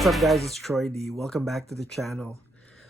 What's up guys, it's TROYD. Welcome back to the channel.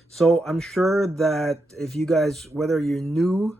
So I'm sure that if you guys, whether you're new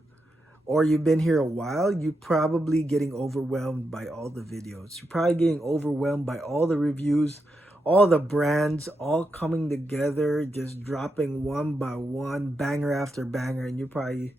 or you've been here a while, you're probably getting overwhelmed by all the videos. You're probably getting overwhelmed by all the reviews, all the brands, all coming together, just dropping one by one, banger after banger. And you're probably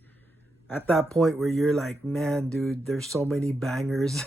at that point where you're like, man, dude, there's so many bangers.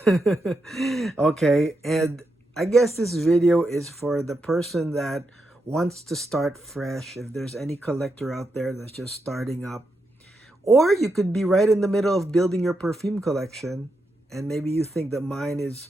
Okay, and I guess this video is for the person that wants to start fresh. If there's any collector out there that's just starting up, or you could be right in the middle of building your perfume collection, and maybe you think that mine is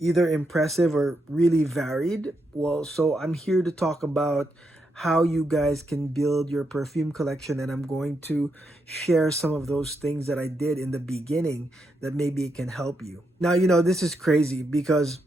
either impressive or really varied. Well, so I'm here to talk about how you guys can build your perfume collection, and I'm going to share some of those things that I did in the beginning that maybe it can help you. Now, this is crazy because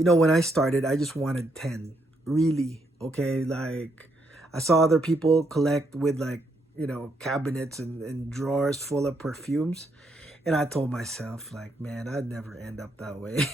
when I started, I just wanted 10, really. Okay, like I saw other people collect with like cabinets and drawers full of perfumes, and I told myself, like, man, I'd never end up that way.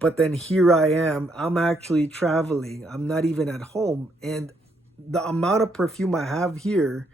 But then here I am. I'm actually traveling. I'm not even at home. And the amount of perfume I have here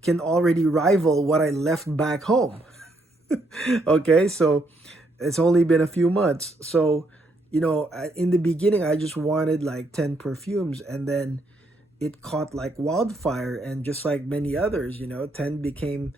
can already rival what I left back home. Okay, so it's only been a few months. So, in the beginning, I just wanted like 10 perfumes, and then it caught like wildfire. And just like many others, 10 became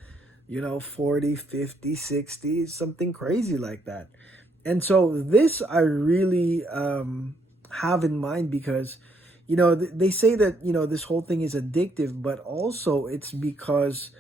40, 50, 60, something crazy like that. And so this I really have in mind because they say that this whole thing is addictive, but also it's because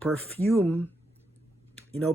perfume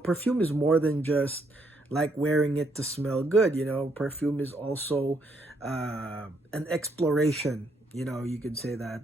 perfume is more than just like wearing it to smell good. Perfume is also an exploration, you could say that.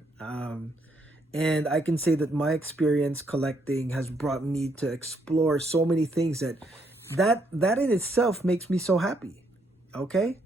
And I can say that my experience collecting has brought me to explore so many things that in itself makes me so happy. Okay,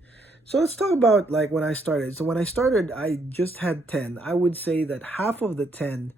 so let's talk about like when I started. So when I started, I just had 10. I would say that half of the 10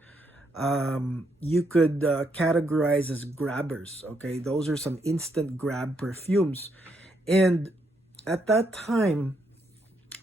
you could categorize as grabbers. Okay, those are some instant grab perfumes. And at that time,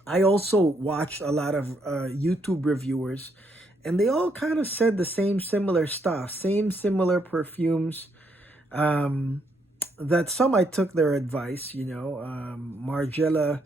I also watched a lot of YouTube reviewers, and they all kind of said the same similar stuff, same similar perfumes. That some I took their advice, Margiela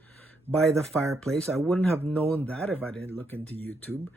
by the Fireplace. I wouldn't have known that if I didn't look into YouTube.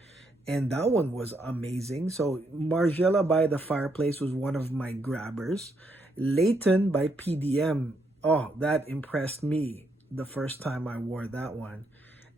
And that one was amazing. So Margiela by the Fireplace was one of my grabbers. Layton by PDM. Oh, that impressed me the first time I wore that one.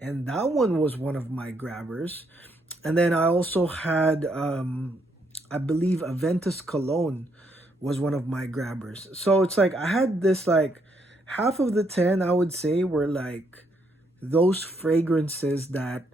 And that one was one of my grabbers. And then I also had, I believe, Aventus Cologne was one of my grabbers. So it's like I had this, like, half of the 10 I would say were like those fragrances that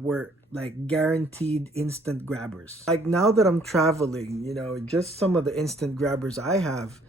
were like guaranteed instant grabbers. Like now that I'm traveling, just some of the instant grabbers I have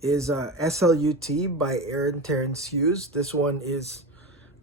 is SLUT by Aaron Terrence Hughes. This one is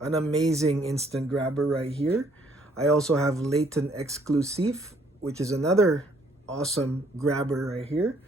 an amazing instant grabber right here. I also have Layton Exclusive, which is another awesome grabber right here.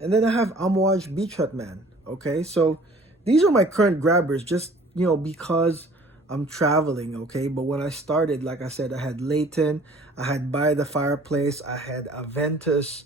And then I have Amouage Beach Hut Man. Okay, so these are my current grabbers, just because I'm traveling. Okay, but when I started, like I said, I had Layton, I had By the Fireplace, I had Aventus,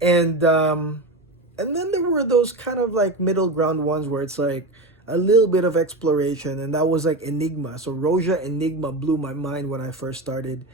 and then there were those kind of like middle ground ones where it's like a little bit of exploration, and that was like Enigma. So Roja Enigma blew my mind when I first started.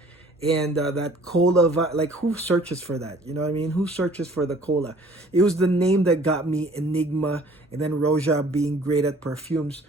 And that cola, like who searches for that? You know what I mean? Who searches for the cola? It was the name that got me Enigma, and then Roja being great at perfumes.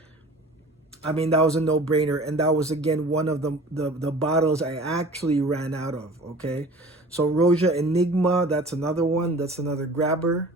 I mean, that was a no-brainer, and that was again one of the bottles I actually ran out of. Okay, so Roja Enigma, that's another one. That's another grabber.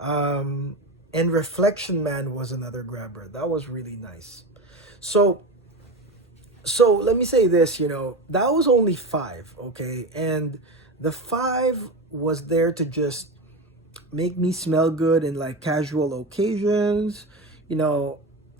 And Reflection Man was another grabber. That was really nice. So let me say this, that was only 5, okay? And the 5 was there to just make me smell good in like casual occasions.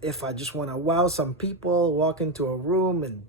If I just want to wow some people, walk into a room and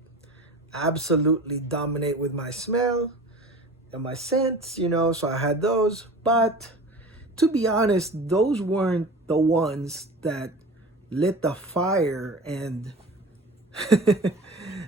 absolutely dominate with my smell and my scents, so I had those. But to be honest, those weren't the ones that lit the fire and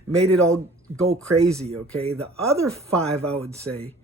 made it all go crazy. Okay, the other five I would say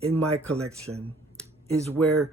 in my collection is where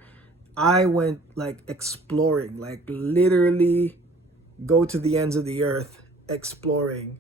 I went like exploring, like literally go to the ends of the earth exploring.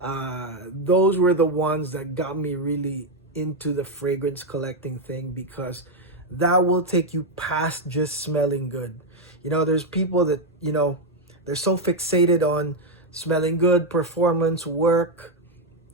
Those were the ones that got me really into the fragrance collecting thing, because that will take you past just smelling good. There's people that, they're so fixated on smelling good, performance, work,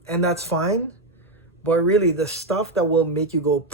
and that's fine. But really, the stuff that will make you go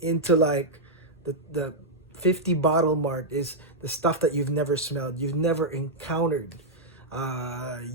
into like the 50 bottle mark is the stuff that you've never smelled, you've never encountered.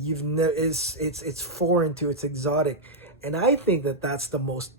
You've never it's foreign to, it's exotic, and I think that that's the most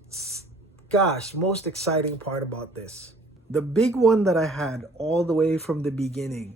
exciting part about this. The big one that I had all the way from the beginning,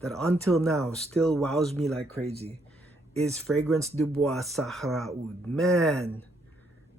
that until now still wows me like crazy, is Fragrance du Bois Sahara Oud. Man,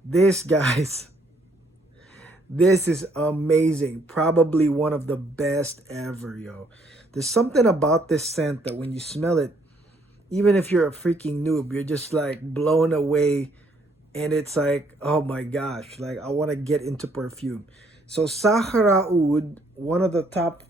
this, guys, this is amazing. Probably one of the best ever, yo. There's something about this scent that when you smell it, even if you're a freaking noob, you're just like blown away. And it's like, oh my gosh, like I want to get into perfume. So Sahara Oud, one of the top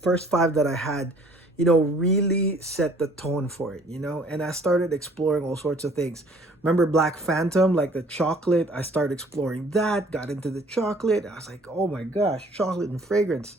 first five that I had, really set the tone for it, and I started exploring all sorts of things. Remember Black Phantom, like the chocolate? I started exploring that, got into the chocolate. I was like, oh my gosh, chocolate and fragrance.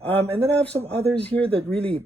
And then I have some others here that really,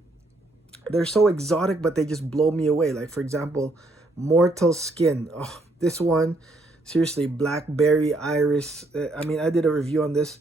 they're so exotic, but they just blow me away. Like, for example, Mortal Skin. Oh, this one, seriously, Blackberry Iris. I mean, I did a review on this.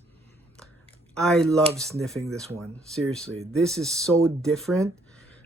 I love sniffing this one. Seriously, this is so different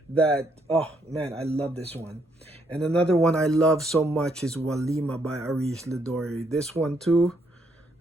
that, oh man, I love this one. And another one I love so much is Walima by Arish Ledori. This one too,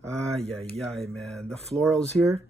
yeah, man. The florals here,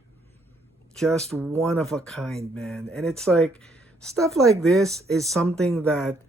just one of a kind, man. And it's like, stuff like this is something that,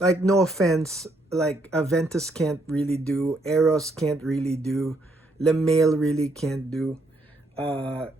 like, no offense, like Aventus can't really do, Eros can't really do, Le Mail really can't do.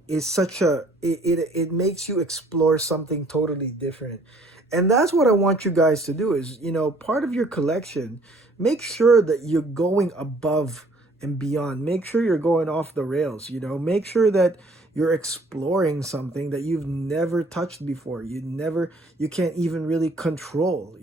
Is such a, it makes you explore something totally different. And that's what I want you guys to do is, part of your collection, make sure that you're going above and beyond. Make sure you're going off the rails, make sure that you're exploring something that you've never touched before. You can't even really control,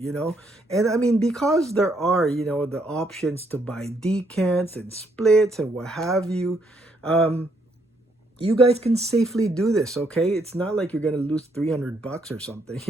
And I mean, because there are, the options to buy decants and splits and what have you, you guys can safely do this, okay? It's not like you're gonna lose $300 or something.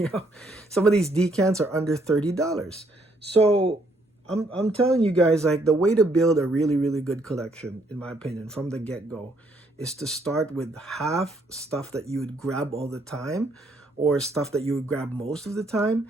Some of these decants are under $30. So I'm telling you guys, like, the way to build a really, really good collection, in my opinion, from the get-go, is to start with half stuff that you would grab all the time, or stuff that you would grab most of the time.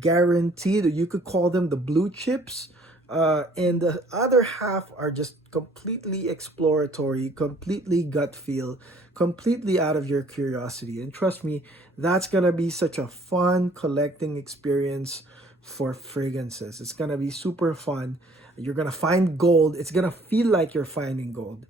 Guaranteed, or you could call them the blue chips. And the other half are just completely exploratory, completely gut feel, completely out of your curiosity. And trust me, that's going to be such a fun collecting experience for fragrances. It's going to be super fun. You're going to find gold. It's going to feel like you're finding gold.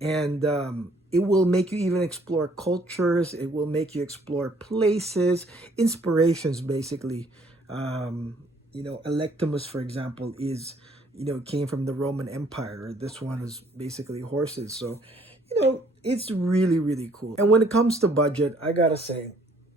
And it will make you even explore cultures. It will make you explore places, inspirations, basically. Electimus, for example, is, came from the Roman Empire. This one is basically horses. So, it's really, really cool. And when it comes to budget, I gotta say,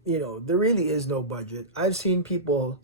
there really is no budget. I've seen people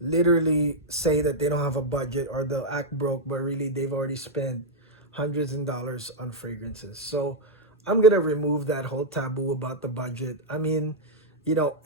literally say that they don't have a budget or they'll act broke, but really they've already spent hundreds of dollars on fragrances. So I'm gonna remove that whole taboo about the budget. I mean,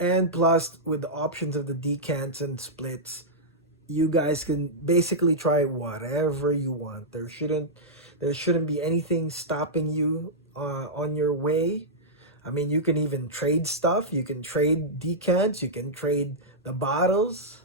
and plus with the options of the decants and splits, you guys can basically try whatever you want. There shouldn't be anything stopping you on your way. I mean, you can even trade stuff. You can trade decants. You can trade the bottles.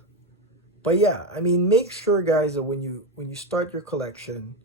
But yeah, I mean, make sure, guys, that when you start your collection,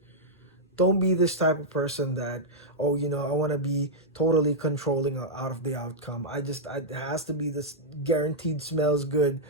don't be this type of person that, oh, I want to be totally controlling out of the outcome. It has to be this guaranteed smells good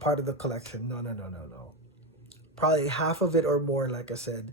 part of the collection. No. Probably half of it or more, like I said.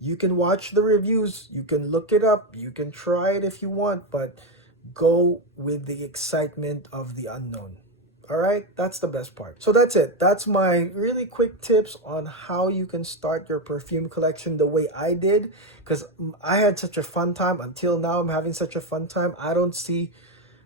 You can watch the reviews. You can look it up. You can try it if you want, but go with the excitement of the unknown. All right, that's the best part. So that's it. That's my really quick tips on how you can start your perfume collection the way I did, because I had such a fun time. Until now, I'm having such a fun time. I don't see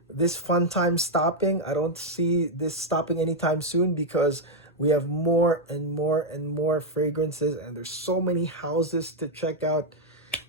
this fun time stopping. I don't see this stopping anytime soon, because we have more and more and more fragrances, and there's so many houses to check out.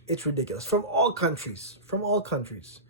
It's ridiculous, from all countries, from all countries.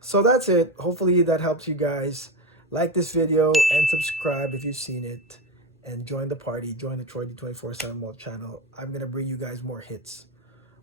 So that's it. Hopefully that helps you guys. Like this video and subscribe if you've seen it, and join the party. Join the TROYD247MALL channel. I'm gonna bring you guys more hits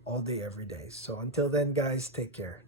all day, every day. So until then, guys, take care.